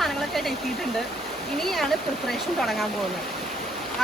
സാധനങ്ങളൊക്കെ ആയിട്ട് എത്തിയിട്ടുണ്ട്. ഇനിയാണ് പ്രിപ്പറേഷൻ തുടങ്ങാൻ പോകുന്നത്.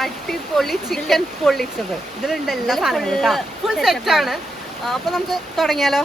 അടിപൊളി ചിക്കൻ പൊള്ളിച്ചത് ഇതിലുണ്ട് എല്ലാ സാധനങ്ങളും. ഫുൾ സെറ്റ് ആണ്. അപ്പൊ നമുക്ക് തുടങ്ങിയാലോ?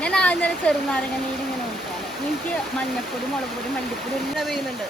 ഞാൻ ആദ്യം തന്നെ ചെറുനാരങ്ങ നീരിങ്ങനെ നോക്കാം. എനിക്ക് മഞ്ഞപ്പൊടി, മുളക് പൊടി, മല്ലിപ്പൊടി എല്ലാം വീഴുന്നുണ്ട്.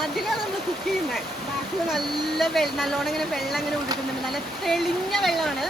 അതിലാണ് നമ്മൾ കുക്ക് ചെയ്യുന്നത്. ബാക്കിൽ നല്ല നല്ലോണം ഇങ്ങനെ വെള്ളം ഇങ്ങനെ ഒഴുകുന്നുണ്ട്. നല്ല തെളിഞ്ഞ വെള്ളമാണ്.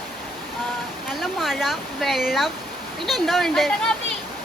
നല്ല മഴ, വെള്ളം, പിന്നെ എന്താ വേണ്ടത്?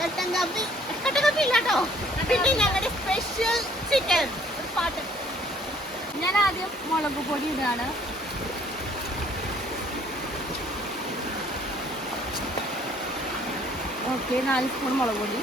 കട്ടൻ കാപ്പി ഇല്ലാട്ടോ. പിന്നെ ഞങ്ങളുടെ സ്പെഷ്യൽ ചിക്കൻ. ഒരു പാട്ട്. ഞാൻ ആദ്യം മുളക് പൊടി ഇടാണ്. ഓക്കെ, 4 സ്പൂൺ മുളക് പൊടി.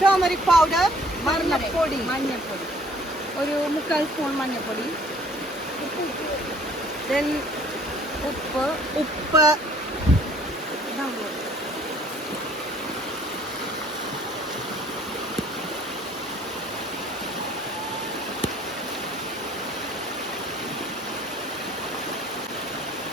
ടർമറിക് പൗഡർ, മഞ്ഞപ്പൊടി ഒരു 3/4 സ്പൂൺ മഞ്ഞപ്പൊടി. ദെൻ ഉപ്പ്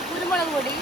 കുരുമുളക് പൊടി.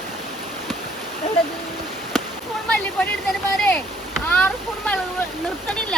സ്പൂൺ മല്ലിപ്പൊടി ഇടുന്നതിന് പകരം 6 സ്പൂൺ മുളക് നിർത്തണില്ല.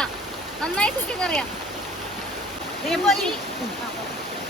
നന്നായി ചിക്കൻ അറിയാം.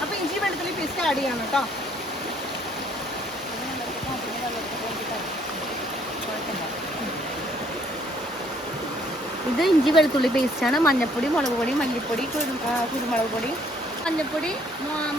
അപ്പൊ ഇഞ്ചി വെളുത്തുള്ളി പേസ്റ്റ് ആഡ് ചെയ്യണം കേട്ടോ. ഇത് ഇഞ്ചി വെളുത്തുള്ളി പേസ്റ്റാണ്. മഞ്ഞപ്പൊടി, മുളക് പൊടി, മല്ലിപ്പൊടി, കുരുമുളക് പൊടി, മഞ്ഞപ്പൊടി,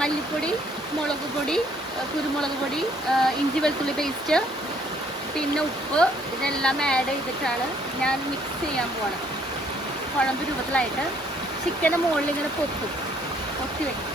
മല്ലിപ്പൊടി, മുളക് പൊടി, കുരുമുളക് പൊടി, ഇഞ്ചി വെളുത്തുള്ളി പേസ്റ്റ്, പിന്നെ ഉപ്പ്. ഇതെല്ലാം ആഡ് ചെയ്തിട്ടാണ് ഞാൻ മിക്സ് ചെയ്യാൻ പോകണം. കുഴമ്പ് രൂപത്തിലായിട്ട് ചിക്കൻ്റെ മുകളിൽ ഇങ്ങനെ പൊത്തി വെക്കും.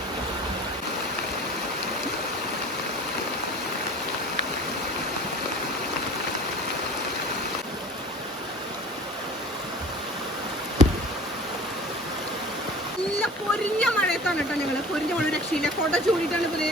നല്ല പൊരിഞ്ഞ മഴയത്താണ് കേട്ടോ ഞങ്ങൾ. പൊരിഞ്ഞ മഴ രക്ഷയില്ല. കൊട ചൂടിയിട്ടാണ് ഇവര്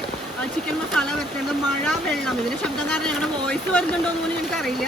ചിക്കൻ മസാല വെക്കേണ്ടത്. മഴ, വെള്ളം. ഇതിന് ശബ്ദം കാരണം ഞങ്ങളുടെ വോയിസ് വരുന്നുണ്ടോ എന്ന് പോലും എനിക്കറിയില്ല.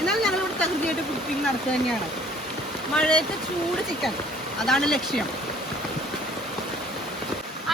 എന്നാലും ഞങ്ങളിവിടെ തകൃതിയായിട്ട് കുക്കിംഗ് നടത്തുക തന്നെയാണ്. മഴയത്ത് ചൂട് ചിക്കൻ, അതാണ് ലക്ഷ്യം.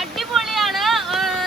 അടിപൊളിയാണ്.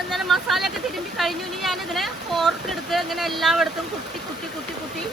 നല്ല മസാലയൊക്കെ തിരുമ്പി കഴിഞ്ഞു. ഇനി ഞാനിതിനെ ഫോർക്ക് എടുത്ത് ഇങ്ങനെ എല്ലായിടത്തും കുത്തി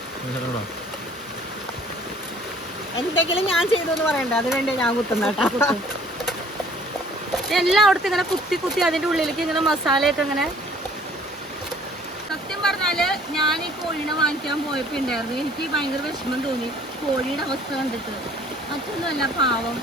എന്തെങ്കിലും ഞാൻ ചെയ്തു എന്ന് പറയണ്ട, അതിനുവേണ്ടി ഞാൻ കുത്തുന്ന കേട്ടോ. എല്ലായിടത്തും ഇങ്ങനെ കുത്തി അതിൻ്റെ ഉള്ളിലേക്ക് ഇങ്ങനെ മസാലയൊക്കെ ഇങ്ങനെ. സത്യം പറഞ്ഞാല് ഞാൻ ഈ കോഴീനെ വാങ്ങിക്കാൻ പോയപ്പോൾ ഉണ്ടായിരുന്നു, എനിക്ക് ഭയങ്കര വിഷമം തോന്നി കോഴിയുടെ അവസ്ഥ കണ്ടിട്ട്. മറ്റൊന്നുമല്ല, പാവം.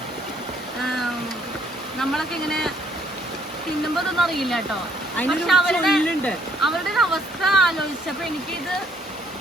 നമ്മളൊക്കെ ഇങ്ങനെ തിന്നുമ്പോ ഇതൊന്നും അറിയില്ല കേട്ടോ. പക്ഷെ അവരുടെ അവസ്ഥ ആലോചിച്ചപ്പോ എനിക്കിത്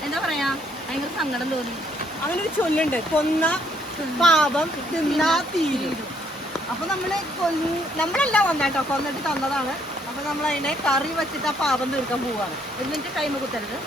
എന്താ പറയാ, ഭയങ്കര സങ്കടം തോന്നി. അവനൊരു ചൊല്ലുണ്ട്, കൊന്ന പാപം തിന്നാ തീരും. അപ്പൊ നമ്മളെല്ലാം വന്നാട്ടോ, കൊന്നിട്ട് തന്നതാണ്. അപ്പൊ നമ്മൾ അതിനെ കറി വെച്ചിട്ട് ആ പാപം തീർക്കാൻ പോവാണ്. എന്നിട്ട് കൈമ കുത്തരുത്.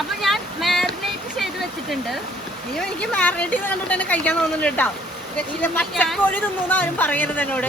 അപ്പൊ ഞാൻ മാരിനേറ്റ് ചെയ്ത് വെച്ചിട്ടുണ്ട്. അയ്യോ, എനിക്ക് മാരിനേറ്റ് ചെയ്ത് കണ്ടിട്ട് തന്നെ കഴിക്കാൻ തോന്നുന്നുണ്ട് കേട്ടോ. പച്ചക്കോഴി തിന്നൂന്ന് ആരും പറയരുത് എന്നോട്.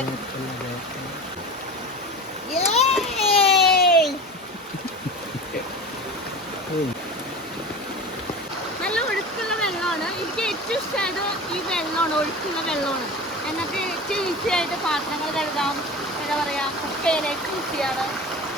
നല്ല ഒഴുക്കുള്ള വെള്ളമാണ്. എനിക്ക് ഏറ്റവും ഇഷ്ടമായത് ഈ വെള്ളമാണ്, ഒഴുക്കുള്ള വെള്ളമാണ്. എന്നൊക്കെ ഏറ്റവും ഈസി ആയിട്ട് പാത്രങ്ങൾ കഴുകാം, എന്താ പറയാ, കുക്ക് ചെയ്യാനായിട്ട് ഈസിയാണ്.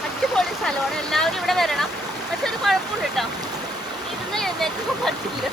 അടിപൊളി സ്ഥലമാണ്. എല്ലാവരും ഇവിടെ വരണം. പക്ഷെ ഒരു കുഴപ്പമില്ല കേട്ടോ, ഇരുന്ന് എഴുന്നേക്കാൻ പറ്റില്ല.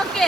ഓക്കെ,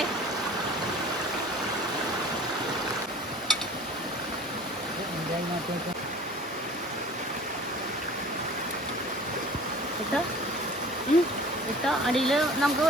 ഇട്ടോ അടിയിൽ നമുക്ക്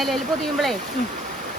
ഇലയിൽ പൊതിയുമ്പോഴേ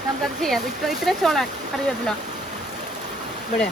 നമുക്കത് ചെയ്യാം. ഇത്ര ചോളാൻ അറിയത്തില്ല ഇവിടെ.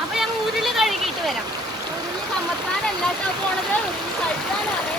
അപ്പൊ ഞാൻ ഉരുളി കഴുകിയിട്ട് വരാം. ഉരുളി കമ്മത്താനല്ലാട്ടോ പോണത്, ഉരുളി കഴുകാനാണ്.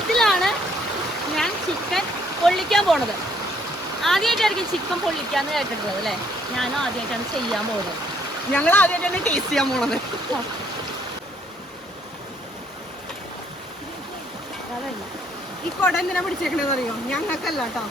ഇതിലാണ് ഞാൻ ചിക്കൻ പൊള്ളിക്കാൻ പോണത്. ആദ്യമായിട്ടായിരിക്കും ചിക്കൻ പൊള്ളിക്കാന്ന് കേട്ടിട്ടുള്ളത് അല്ലേ? ഞാനും ആദ്യമായിട്ടാണ് ചെയ്യാൻ പോകുന്നത്. ഞങ്ങൾ ആദ്യമായിട്ടാണ് ടേസ്റ്റ് ചെയ്യാൻ പോണത്. ഈ കൊട എന്തിനാ പിടിച്ചേക്കണെന്ന് അറിയോ? ഞങ്ങൾക്കല്ല കേട്ടോ,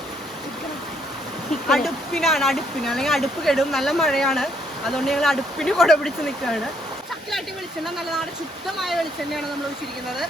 അടുപ്പിനാണ്. അല്ലെങ്കിൽ അടുപ്പ് കെടും, നല്ല മഴയാണ്, അതുകൊണ്ട് ഞങ്ങൾ അടുപ്പിന് കൊട പിടിച്ച് നിൽക്കുകയാണ്. ചക്കിലാട്ടി വെളിച്ചെണ്ണ, നല്ല നാട് ശുദ്ധമായ വെളിച്ചെണ്ണയാണ് നമ്മൾ ഒഴിച്ചിരിക്കുന്നത്.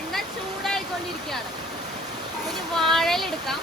എണ്ണ ചൂടായിക്കൊണ്ടിരിക്കുകയാണ്. ഒരു വാഴയിലെടുക്കാം.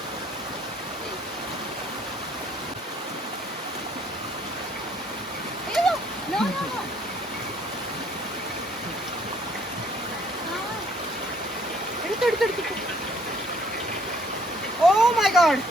Oh my God,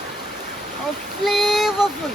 flavourful.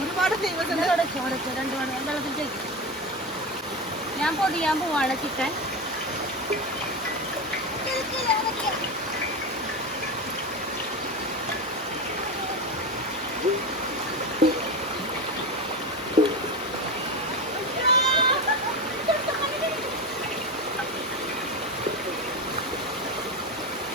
ഒരുപാട് ഫ്ലേവേഴ്സ് ഉണ്ട്. ഞാൻ പൊതിയാൻ പോവാണ് ചിക്കൻ.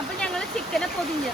അപ്പൊ ഞങ്ങള് ചിക്കനെ പൊതിഞ്ഞ്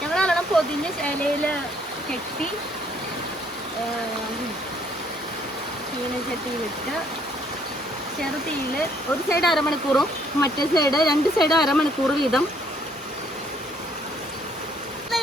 ഞങ്ങൾ നല്ലോണം പൊതിഞ്ഞ് ഇലയില് കെട്ടി ചീനച്ചട്ടിയിലിട്ട് ചെറുതീയില് ഒരു സൈഡ് അരമണിക്കൂറും മറ്റേ സൈഡ് 2 സൈഡ് അരമണിക്കൂർ വീതം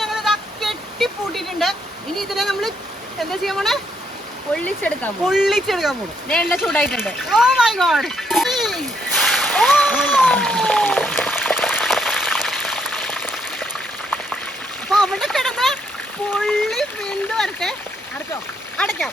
ഞങ്ങളിതാ കെട്ടിപ്പൂട്ടിട്ടുണ്ട്. ഇനി ഇതിനെ നമ്മള് എന്താ ചെയ്യാൻ പോണേ? പൊള്ളിച്ചെടുക്കാൻ പോണു. എണ്ണ ചൂടായിട്ടുണ്ട്. ഓ മൈ ഗോഡ്, അപ്പൊ അവിടെ കിടന്ന് പൊള്ളി വെന്ത് വരട്ടെ. അടയ്ക്കാം.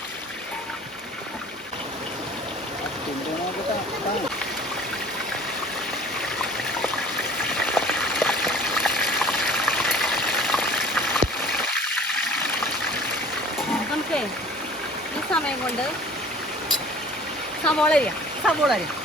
നമുക്കേ ഈ സമയം കൊണ്ട് സവോള അരിയാം.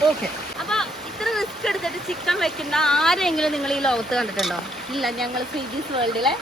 ഓക്കെ. അപ്പൊ ഇത്ര റിസ്ക് എടുത്തിട്ട് ചിക്കൻ വെക്കുന്ന ആരെങ്കിലും നിങ്ങൾ ഈ ലോകത്ത് കണ്ടിട്ടുണ്ടോ? ഇല്ല. ഞങ്ങൾ സ്വീഗീസ് വേൾഡിലെ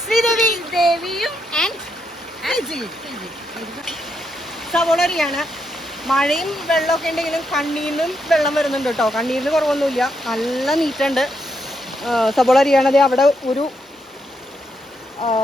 ശ്രീദേവിയും സവോള അരിയാണ്. മഴയും വെള്ളമൊക്കെ ഉണ്ടെങ്കിലും കണ്ണീരിനും വെള്ളം വരുന്നുണ്ട് കേട്ടോ. കണ്ണീരിന് കുറവൊന്നുമില്ല, നല്ല നീറ്റുണ്ട്. സവോള അരിയാണത്. അവിടെ ഒരു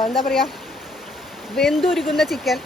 എന്താ പറയുക, വെന്തുരുകുന്ന ചിക്കൻ,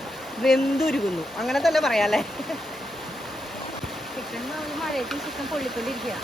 വെന്തുരുകുന്നു അങ്ങനെ തന്നെ പറയാല്ലേ. Chicken മഴയത്തും chicken പൊള്ളിക്കൊണ്ടിരിക്കുക.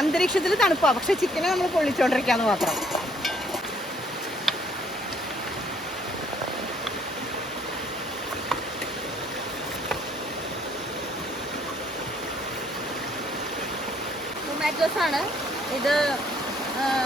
അന്തരീക്ഷത്തിൽ തണുപ്പാ, പക്ഷെ ചിക്കനെ നമ്മൾ പൊള്ളിച്ചോണ്ടിരിക്കാന്ന് മാത്രം. ടൊമാറ്റോസ് ആണ് ഇത്.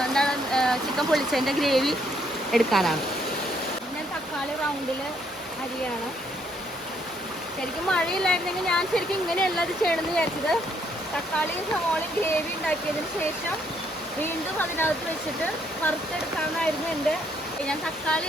എന്താണ്, ചിക്കൻ പൊള്ളിച്ചതിൻ്റെ ഗ്രേവി എടുക്കാനാണ്. ഞാൻ തക്കാളി റൗണ്ടിൽ അരിയാണ്. ശരിക്കും മഴയില്ലായിരുന്നെങ്കിൽ ഞാൻ ശരിക്കും ഇങ്ങനെയല്ല ഇത് ചെയ്യണമെന്ന് വിചാരിച്ചത്. തക്കാളിയും സവോളയും ഗ്രേവി ഉണ്ടാക്കിയതിന് ശേഷം വീണ്ടും അതിനകത്ത് വെച്ചിട്ട് വറുത്തെടുക്കാമെന്നായിരുന്നു എൻ്റെ. ഞാൻ തക്കാളി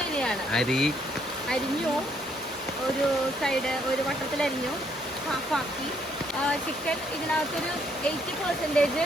അരിഞ്ഞു, ഒരു സൈഡ് ഒരു വട്ടത്തിലരിഞ്ഞു, ഹാഫാക്കി. ചിക്കൻ ഇതിനകത്തൊരു 80%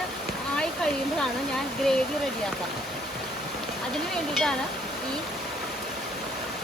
ആയി കഴിയുമ്പോഴാണ് ഞാൻ ഗ്രേവി റെഡിയാക്കാം. അതിന് വേണ്ടിയിട്ടാണ് ഈ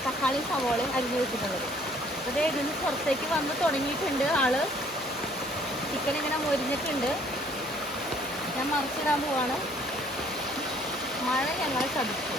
തക്കാളി സവോളയും അരിഞ്ഞു വെച്ചിട്ടുള്ളത്. അതേ ഇതിന് പുറത്തേക്ക് വന്ന് തുടങ്ങിയിട്ടുണ്ട് ആള്. ചിക്കൻ ഇങ്ങനെ മൊരിഞ്ഞിട്ടുണ്ട്. ഞാൻ മറിച്ചിടാൻ പോവാണ്. മഴ ഞങ്ങളെ ചതിച്ചു.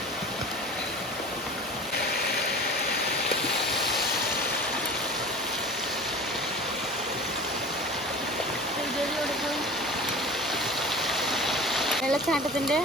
വെള്ളച്ചാട്ടത്തിൻ്റെ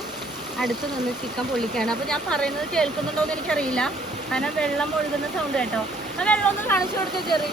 അടുത്ത് നിന്ന് ചിക്കൻ പൊള്ളിക്കുകയാണ്. അപ്പോൾ ഞാൻ പറയുന്നത് കേൾക്കുന്നുണ്ടോ എന്ന് എനിക്കറിയില്ല, കാരണം വെള്ളം ഒഴുകുന്ന സൗണ്ട് കേട്ടോ. ആ വെള്ളം ഒന്ന് കാണിച്ചു കൊടുത്തേ ചെറി.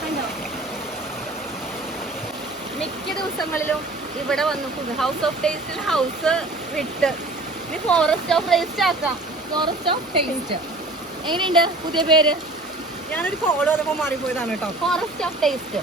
കണ്ടോ? മിക്ക ദിവസങ്ങളിലും ഇവിടെ വന്നു ഹൗസ് ഓഫ് ടേസ്റ്റിൽ ഹൗസ് വിട്ട് ഇനി ഫോറസ്റ്റ് ഓഫ് ടേസ്റ്റ് ആക്കാം. ഫോറസ്റ്റ് ഓഫ് ടേസ്റ്റ് എങ്ങനെയുണ്ട് പുതിയ പേര്? ഞാനൊരു കോള് വന്നപ്പോൾ മാറിപ്പോയതാണ് കേട്ടോ. Forest of taste.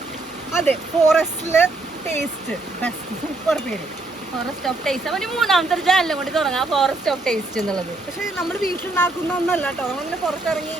അതെ, ഫോറസ്റ്റില് ടേസ്റ്റ് ബെസ്റ്റ്, സൂപ്പർ പേര്. Forest of taste. അപ്പൊ മൂന്നാമത്തെ ചാനലും കൂടി തുടങ്ങാം, ഫോറസ്റ്റ് ഓഫ് ടേസ്റ്റ് എന്നുള്ളത്. പക്ഷെ നമ്മൾ വീട്ടിലുണ്ടാക്കുന്ന ഒന്നല്ല കേട്ടോ, നമ്മളിങ്ങനെ പുറത്തിറങ്ങി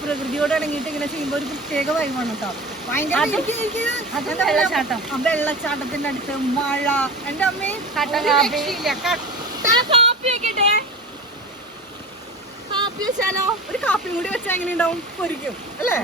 പ്രകൃതിയോട് ഇറങ്ങിയിട്ട് ഇങ്ങനെ ചെയ്യുമ്പോൾ ഒരു പ്രത്യേക വൈബാണ് കേട്ടോ. ഭയങ്കര വെള്ളച്ചാട്ടത്തിന്റെ അടുത്ത് മഴ, എന്റെ അമ്മയും കാപ്പി വെക്കട്ടെ, കാപ്പി വെച്ചാലോ? ഒരു കാപ്പിയും കൂടി വെച്ചാൽ എങ്ങനെ ഉണ്ടാവും? പൊരിക്കും അല്ലേ?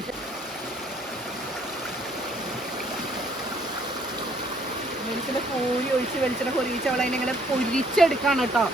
വെളിച്ചെണ്ണ കോഴി ഒഴിച്ച് വെളിച്ചെണ്ണ പൊരിച്ച് അവളെ ഇങ്ങനെ പൊരിച്ചെടുക്കാണ് കേട്ടോ.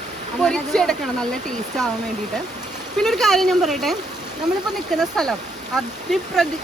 പൊരിച്ചെടുക്കണം നല്ല ടേസ്റ്റ് ആവാൻ വേണ്ടിയിട്ട്. പിന്നെ ഒരു കാര്യം ഞാൻ പറയട്ടെ, നമ്മളിപ്പോൾ നിൽക്കുന്ന സ്ഥലം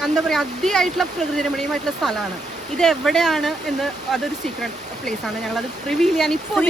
എന്താ പറയുക, അതിയായിട്ടുള്ള പ്രകൃതി രമണീയമായിട്ടുള്ള സ്ഥലമാണ്. ഇത് എവിടെയാണ് എന്ന് അതൊരു സീക്രട്ട് പ്ലേസ് ആണ്. ഞങ്ങളത് റിവീൽ ചെയ്യാൻ ഇപ്പോൾ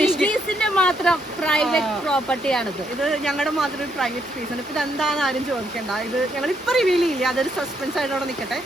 മാത്രം പ്രൈവറ്റ് പ്രോപ്പർട്ടിയാണിത്. ഇത് ഞങ്ങളുടെ മാത്രം ഒരു പ്രൈവറ്റ് സ്പേസ് ആണ്. ഇപ്പം ഇതെന്താണെന്ന് ആരും ചോദിക്കണ്ട. ഇത് ഞങ്ങളിപ്പോൾ റിവീൽ ചെയ്യില്ല, അതൊരു സസ്പെൻസ് ആയിട്ട് അവിടെ നിൽക്കട്ടെ.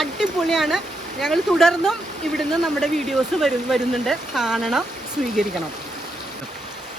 അടിപൊളിയാണ്. ഞങ്ങൾ തുടർന്നും ഇവിടുന്ന് നമ്മുടെ വീഡിയോസ് വരുന്നുണ്ട്. കാണണം, സ്വീകരിക്കണം.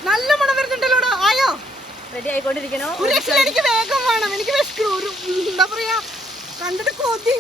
നല്ല മണം വരുന്നുണ്ടല്ലോ. ആയോ? റെഡി ആയിക്കൊണ്ടിരിക്കണോ? എനിക്ക് വേഗം വേണം, എനിക്ക് ഒരു എന്താ പറയാ, കണ്ടിട്ട് കൊതി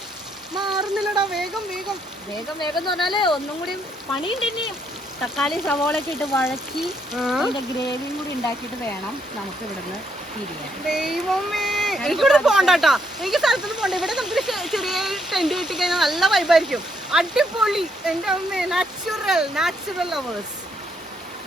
മാറുന്നില്ലടാ. വേഗം വേഗം വേഗം വേഗം എന്ന് പറഞ്ഞാല് ഒന്നും കൂടി പണിയുണ്ട്. ഇനിയും തക്കാളി സവോളൊക്കെ ഇട്ട് വഴക്കി അതിന്റെ ഗ്രേവിയും കൂടി ഉണ്ടാക്കിയിട്ട് വേണം നമുക്ക് ഇവിടുന്ന് തിരിയാൻ. ദൈവമേ, എനിക്കിവിടെ പോണ്ടാട്ടാ, എനിക്ക് സ്ഥലത്തുനിന്ന് പോണ്ട. ഇവിടെ നമുക്ക് ചെറിയ ടെന്റ് കിട്ടി കഴിഞ്ഞാൽ നല്ല വൈബായിരിക്കും. അടിപൊളി. എന്റെ അമ്മേ, നാച്ചുറൽ ലവേഴ്സ്.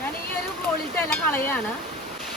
ഞാൻ ഈ ഒരു ബോളിത്തെ ഇല കളയാണ്.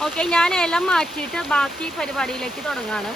ഓക്കെ, ഞാൻ ഇല മാറ്റിയിട്ട് ബാക്കി പരിപാടിയിലേക്ക് തുടങ്ങാണ്.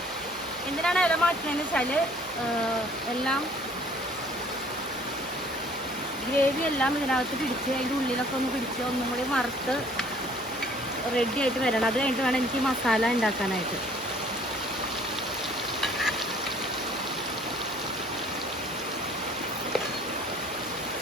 എന്തിനാണ് ഇല മാറ്റുന്നതെന്ന് വെച്ചാൽ എല്ലാം ഗ്രേവി എല്ലാം ഇതിനകത്ത് പിടിച്ച് അതിൻ്റെ ഉള്ളിലൊക്കെ ഒന്ന് പിടിച്ച് ഒന്നും കൂടി വറുത്ത് റെഡി ആയിട്ട് വരണം. അത് കഴിഞ്ഞിട്ട് വേണം എനിക്ക് മസാല ഉണ്ടാക്കാനായിട്ട്.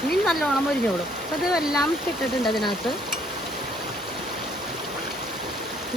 മീൻ നല്ലോണം മുരിഞ്ഞോളും. അപ്പം ഇത് എല്ലാം ഇട്ടിട്ടുണ്ട് അതിനകത്ത്.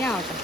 ഞാൻ ആവട്ടെ.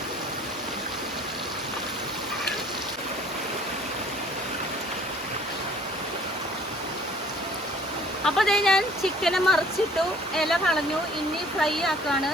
അപ്പോൾ അതേ ഞാൻ ചിക്കനെ മറിച്ചിട്ടു, ഇല കളഞ്ഞു, ഇനി ഫ്രൈ ആക്കാണ്.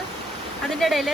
അതിൻ്റെ ഇടയിൽ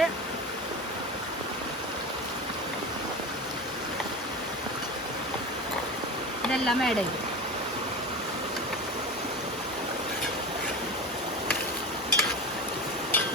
ഇതെല്ലാം ആഡ് ചെയ്തു.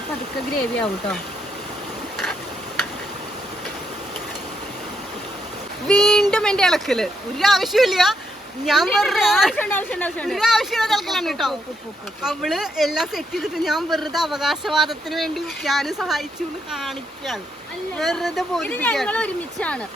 പതുക്കെ ഗ്രേവി ആവും കേട്ടോ. വീണ്ടും എന്റെ ഇളക്കല് ഒരു ആവശ്യമില്ല. ഞാൻ ഇളക്കലാണ് കേട്ടോ. അവള് എല്ലാം സെറ്റ് ചെയ്തിട്ട് ഞാൻ വെറുതെ അവകാശവാദത്തിന് വേണ്ടി ഞാൻ സഹായിച്ചു എന്ന് കാണിക്കാൻ, വെറുതെ ഒരുമിച്ചാണ്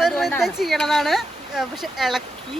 വെറുതെ ചെയ്യണതാണ്. പക്ഷെ ഇളക്കി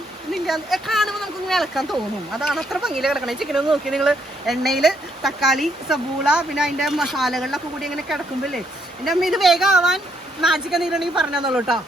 കാണുമ്പോൾ നമുക്കൊന്നും ഇളക്കാൻ തോന്നും. അതാണ് അത്ര ഭംഗിയിൽ കിടക്കണേ. ചിക്കൻ ഒന്ന് നോക്കി നിങ്ങൾ, എണ്ണയില് തക്കാളി സബൂള പിന്നെ അതിന്റെ മസാലകളിലൊക്കെ കൂടി ഇങ്ങനെ കിടക്കുമ്പോഴേ എന്റെ അമ്മ ഇത് വേഗം ആവാൻ മാജിക് എന്തെങ്കിലും പറഞ്ഞോളൂ കേട്ടോ.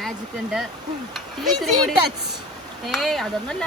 മാജിക് ഉണ്ട്. അതൊന്നല്ല,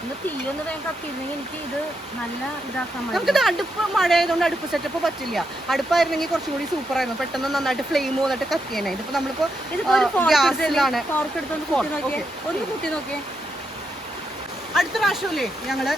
ഒന്ന് തീയൊന്ന് വേഗം കത്തിയിരുന്നെങ്കിൽ എനിക്ക് ഇത് നല്ല ഇതാക്കാൻ. നമുക്കിത് അടുപ്പ് മഴയായതുകൊണ്ട് അടുപ്പ് സെറ്റപ്പ് പറ്റില്ല. അടുപ്പായിരുന്നെങ്കിൽ കുറച്ചും കൂടി സൂപ്പർ ആയിരുന്നു. പെട്ടെന്ന് നന്നായിട്ട് ഫ്ലെയിം വന്നിട്ട് കത്തിയേനെ. ഇതിപ്പോ നമ്മളിപ്പോ ഗ്യാസിലാണ്. ഒന്ന് കുത്തി നോക്കിയേ. അടുത്ത പ്രാവശ്യമല്ലേ ഞങ്ങള്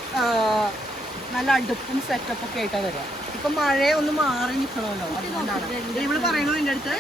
നല്ല അടുപ്പും സെറ്റപ്പ് ഒക്കെ ആയിട്ടാ വരിക. ഇപ്പൊ മഴ ഒന്ന് മാറി നിൽക്കണമല്ലോ, അതുകൊണ്ടാണ് ഇവള് പറയണു എന്റെ അടുത്ത്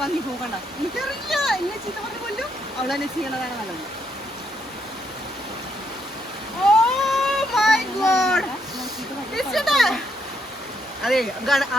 ഭംഗി പോകണ്ട. എനിക്കറിയില്ല, എന്നെ ചീത്ത പറഞ്ഞു കൊല്ലും. അവളെന്നെ ചെയ്യണതാണ് നല്ലത്. അതെ,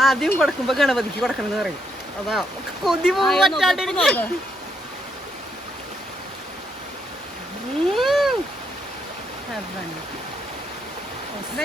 ആദ്യം കൊടുക്കുമ്പോ ഗണപതിക്ക് കൊടുക്കണം എന്ന് പറയും. അതാ കൊതി പറ്റാണ്ടിരിക്കും.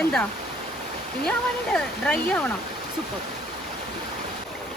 എന്താ ഇനി ആവാനുണ്ട്, ഡ്രൈ ആവണം. സൂപ്പർ.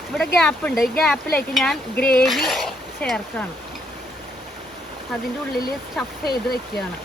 ഇവിടെ ഗ്യാപ്പ് ഉണ്ട്. ഈ ഗ്യാപ്പിലേക്ക് ഞാൻ ഗ്രേവി ചേർക്കാണ്. അതിൻ്റെ ഉള്ളിൽ സ്റ്റഫ് ചെയ്ത് വെക്കുകയാണ്.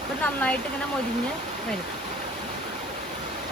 ഇപ്പം നന്നായിട്ട് ഇങ്ങനെ മൊരിഞ്ഞ് വരും.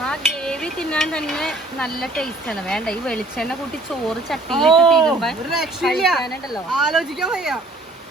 ആ ഗ്രേവി തിന്നാൻ തന്നെ നല്ല ടേസ്റ്റാണ്. വേണ്ട ഈ വെളിച്ചെണ്ണ കൂട്ടി ചോറ് ചട്ടിയിലിട്ട് തിന്നുമ്പോണ്ടല്ലോ, ആലോചിക്കാൻ വയ്യ.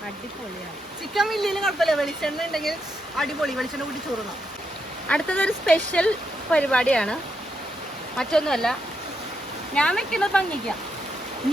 അടിപൊളിയാണ്. ചിക്കൻ വലിയ കുഴപ്പമില്ല, വെളിച്ചെണ്ണ ഉണ്ടെങ്കിൽ അടിപൊളി. വെളിച്ചെണ്ണ കൂട്ടി ചോറുന്ന. അടുത്തതൊരു സ്പെഷ്യൽ പരിപാടിയാണ്. മറ്റൊന്നുമല്ല, ഞാൻ വെക്കുന്നത് ഭംഗിക്കാം.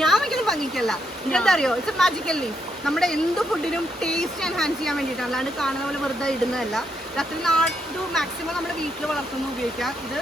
ഞാൻ വെക്കുന്നത് ഭംഗിക്കല്ല. എന്താ അറിയോ, ഇറ്റ്സ് മാജിക്കൽ ലീഫ്. നമ്മുടെ എന്ത് ഫുഡിനും ടേസ്റ്റ് എൻഹാൻസ് ചെയ്യാൻ വേണ്ടിയിട്ടാണ്, അല്ലാണ്ട് കാണുന്ന പോലെ വെറുതെ ഇടുന്നതല്ല. രാത്രി നാട്ടു മാക്സിമം നമ്മുടെ വീട്ടിൽ വളർത്തുന്ന ഉപയോഗിക്കുക. ഇത്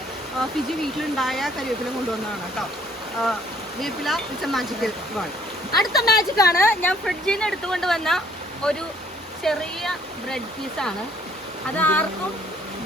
ഫിജി വീട്ടിലുണ്ടായ കരിവേപ്പില കൊണ്ടുവന്നതാണ് കേട്ടോ. വേപ്പില ഇറ്റ്സ് എ മാജിക്കൽ വൺ. അടുത്ത മാജിക്കാണ്, ഞാൻ ഫ്രിഡ്ജിൽ നിന്ന് എടുത്തുകൊണ്ട് വന്ന ഒരു ചെറിയ ബ്രെഡ് പീസാണ്. അത് ആർക്കും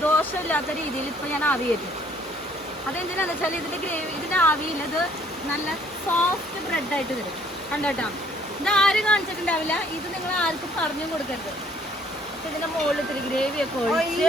ദോഷമില്ലാത്ത രീതിയിൽ ഇപ്പൊ ഞാൻ ആവി കയറ്റും. അതെന്തിനാന്ന് വെച്ചാൽ ഇതിന്റെ ഗ്രേവി, ഇതിന്റെ ആവിയിൽ ഇത് നല്ല സോഫ്റ്റ് ബ്രെഡ് ആയിട്ട് വരും. കണ്ടോട്ടോ, ഇത് ആരും കാണിച്ചിട്ടുണ്ടാവില്ല, ഇത് നിങ്ങൾ ആർക്കും പറഞ്ഞു കൊടുക്കരുത്. ഇതിന്റെ മുകളിൽ ഇത്തിരി ഗ്രേവി ഒക്കെ ഒഴിച്ച്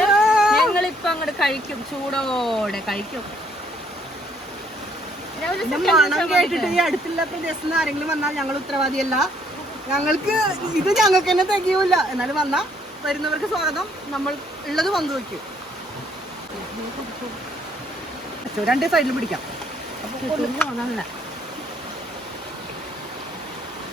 ഞങ്ങളിപ്പൊ അങ്ങോട്ട് കഴിക്കും, ചൂടോടെ കഴിക്കും. മണം കേട്ടിട്ട് ഈ അടുത്തുള്ള പ്രദേശത്ത് ആരെങ്കിലും വന്നാൽ ഞങ്ങൾ ഉത്തരവാദിയല്ല. ഞങ്ങൾക്ക് ഇത് ഞങ്ങൾക്ക് തന്നെ തികയൂല. എന്നാലും വന്നാ വരുന്നവർക്ക് സ്വാഗതം. നമ്മൾ ഉള്ളത് പങ്കുവയ്ക്കും. രണ്ട് സൈഡിൽ പിടിക്കാം.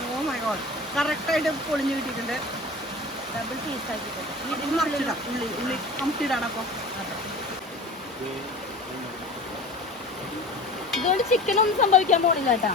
ഓ മൈ ഗോഡ്, കറക്റ്റായിട്ട് പൊളിഞ്ഞു കിട്ടിയിട്ടുണ്ട്. ഡബിൾ പീസ് ആക്കിയിട്ടുണ്ട്. ഉള്ളി അമുട്ടിയിടാണ്. അപ്പൊ ഇതുകൊണ്ട് ചിക്കനൊന്നും സംഭവിക്കാൻ പോണില്ല കേട്ടാ.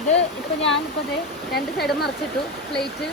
ഇത് ഇപ്പൊ ഞാനിപ്പോ ഇത് രണ്ട് സൈഡും മറിച്ചിട്ടു. പ്ലേറ്റിൽ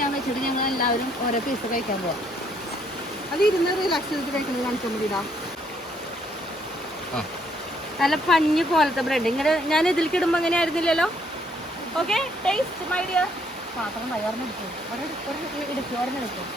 ഞാൻ വെച്ചിട്ട് ഞങ്ങൾ എല്ലാവരും ഓരോ പീസ് കഴിക്കാൻ പോവാം. അത് ഇരുന്ന് റിലാക്സ് ചെയ്തിട്ട് കഴിക്കുന്നത് കാണിച്ചാൽ മതിടാ. നല്ല പഞ്ഞ് പോലത്തെ ബ്രെഡ് ഇങ്ങനെ ഞാൻ ഇതിലേക്ക് ഇടുമ്പോ അങ്ങനെ ആയിരുന്നില്ലല്ലോ. Okay, taste my dear. പാത്രം വയറിനെടുക്കും, ഒരെണ്ണെടുക്കും.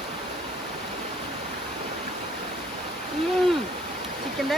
ചിക്കന്റെ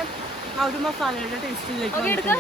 ആ ഒരു മസാലയുടെ ടേസ്റ്റിലേക്ക് എടുക്കാം.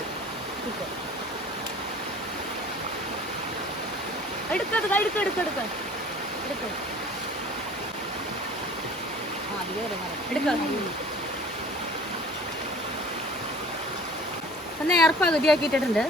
നേർ പകുതിയാക്കിയിട്ടുണ്ട്.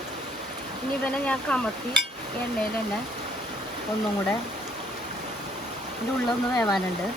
ഇനി ഇവനെ ഞാൻ കമത്തി എണ്ണയിൽ തന്നെ ഒന്നും കൂടെ ഇതിൻ്റെ ഉള്ളൊന്ന് വേവാനുണ്ട്.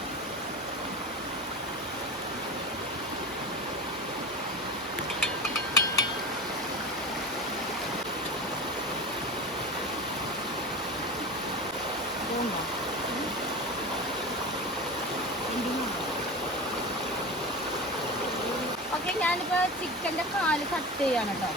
ഓക്കെ, ഞാനിപ്പോ ചിക്കൻ്റെ കാല് കട്ട് ചെയ്യാണ് കേട്ടോ.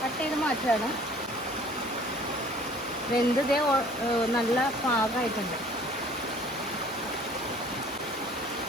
കട്ട് ചെയ്ത് മാറ്റുകയാണ്. വെന്ത് നല്ല പാകമായിട്ടുണ്ട്.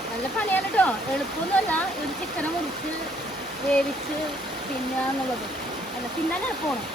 നല്ല പണിയാണ് കേട്ടോ, എളുപ്പമൊന്നുമല്ല. ഒരു ചിക്കനെ മുറിച്ച് വേവിച്ച് തിന്നാന്നുള്ളത് അല്ല, തിന്നാൻ എളുപ്പമാണ്.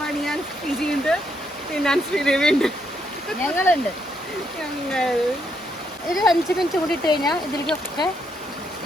പണിയാൻ ഈസിയുണ്ട്, തിന്നാൻ സ്പീഡിയുണ്ട്. ഞങ്ങളുണ്ട്. ഒരു 5 മിനിറ്റ് കൂടി ഇട്ട് കഴിഞ്ഞാൽ ഇതിലേക്കൊക്കെ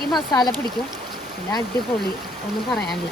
ഈ മസാല പിടിക്കും. പിന്നെ അടിപൊളി, ഒന്നും പറയാനില്ല.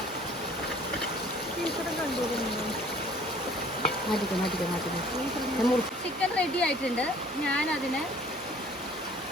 ചിക്കൻ റെഡി ആയിട്ടുണ്ട്. ഞാൻ അതിനെ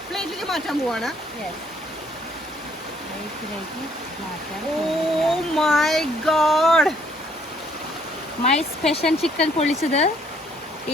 പ്ലേറ്റിലേക്ക് മാറ്റാൻ പോവാണ്. Oh my God, my special chicken പൊളിച്ചത്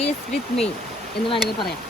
ഈസ് വിത്ത് മീ എന്ന് വേണമെങ്കിൽ പറയാം.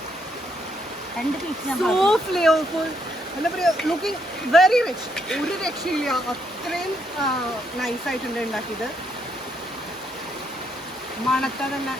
2 പീസ് ഞാൻ സോ ഫ്ലേവർഫുൾ, എന്താ പറയുക, ലുക്കിംഗ് വെരി റിച്ച്. ഒരു രക്ഷയില്ല, അത്രയും നൈസായിട്ടുണ്ട് ഉണ്ടാക്കിയത്. മണത്ത തന്നെ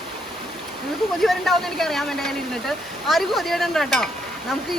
നിങ്ങൾക്ക് കൊതി വരണ്ടാവുന്ന എനിക്കറിയാം. എൻ്റെ കയ്യിൽ ഇരുന്നിട്ട് ആരും കൊതിയിടണ്ട കേട്ടോ. നമുക്ക്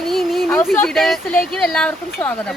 ടേസ്റ്റിലേക്ക് എല്ലാവർക്കും സ്വാഗതം.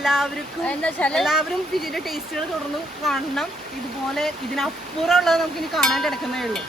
എല്ലാവരും ഫിജിയുടെ ടേസ്റ്റുകൾ തുടർന്ന് കാണണം. ഇതുപോലെ ഇതിനപ്പുറം ഉള്ളത് നമുക്ക് ഇനി കാണാൻ കിടക്കുന്നേ ഉള്ളൂ.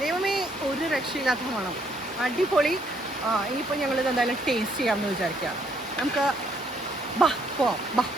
ദൈവമേ, ഒരു രക്ഷയില്ലാത്ത മണം, അടിപൊളി. ഇനിയിപ്പോൾ ഞങ്ങളിത് എന്തായാലും ടേസ്റ്റ് ചെയ്യാമെന്ന് വിചാരിക്കാം. നമുക്ക് പോവാം.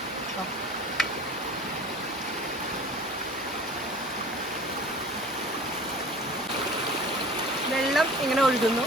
വെള്ളം ഇങ്ങനെ ഒഴുകുന്നു,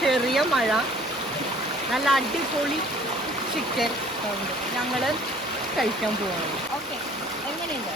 ചെറിയ മഴ, നല്ല അടിപൊളി ചിക്കൻ. ഞങ്ങൾ കഴിക്കാൻ പോവാണ്. ഓക്കെ, എങ്ങനെയുണ്ട്?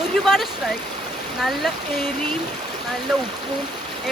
ഒരുപാട് സ്ട്രൈക്ക്, നല്ല എരിയും നല്ല ഉപ്പും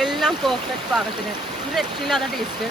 എല്ലാം പെർഫെക്റ്റ് പാകത്തിന്. ഒരു രക്ഷയില്ലാത്ത ടേസ്റ്റ്.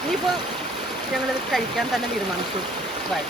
ഇനിയിപ്പോൾ ഞങ്ങളിത് കഴിക്കാൻ തന്നെ തീരുമാനിച്ചു. ബൈ.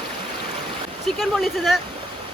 ചിക്കൻ പൊള്ളിച്ചത്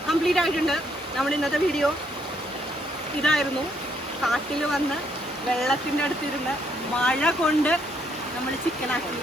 കംപ്ലീറ്റ് ആയിട്ടുണ്ട്. നമ്മുടെ ഇന്നത്തെ വീഡിയോ ഇതായിരുന്നു. കാട്ടിൽ വന്ന് വെള്ളത്തിൻ്റെ അടുത്തിരുന്ന് മഴ കൊണ്ട് നമ്മൾ ചിക്കനാക്കി.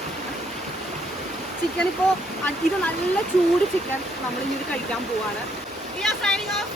ചിക്കൻ ഇപ്പോൾ ഇത് നല്ല ചൂട് ചിക്കൻ നമ്മൾ ഇനി കഴിക്കാൻ പോവാണ്. We are signing off.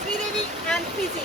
Sridevi and Fiji.